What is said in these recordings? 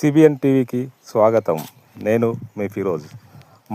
CBN టీవీకి స్వాగతం. నేను మీ ఫిరోజ్.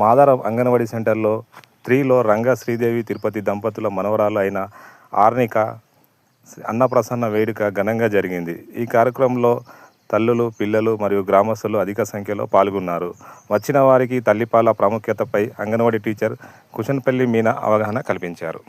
మాదారం అంగన్వాడీ సెంటర్లో 3లో రంగ శ్రీదేవి తిరుపతి దంపతుల మనవరాలు అయిన ఆర్నిక అన్నప్రసన్న వేడుక ఘనంగా జరిగింది. ఈ కార్యక్రమంలో తల్లులు, పిల్లలు మరియు గ్రామస్తులు అధిక సంఖ్యలో పాల్గొన్నారు. వచ్చిన వారికి తల్లిపాల ప్రాముఖ్యతపై అంగన్వాడీ టీచర్ కుషన్పల్లి మీనా అవగాహన కల్పించారు.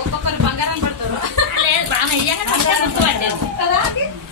ఒక్కొక్కరు బంగారం పడతారు. లేదు బాగా కదా,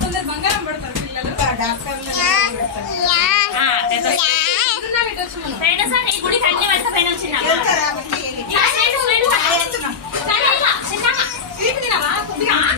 కొందరు బంగారం పడతారు పిల్లలు. ఈ గుడికి అన్ని పడతా చిన్న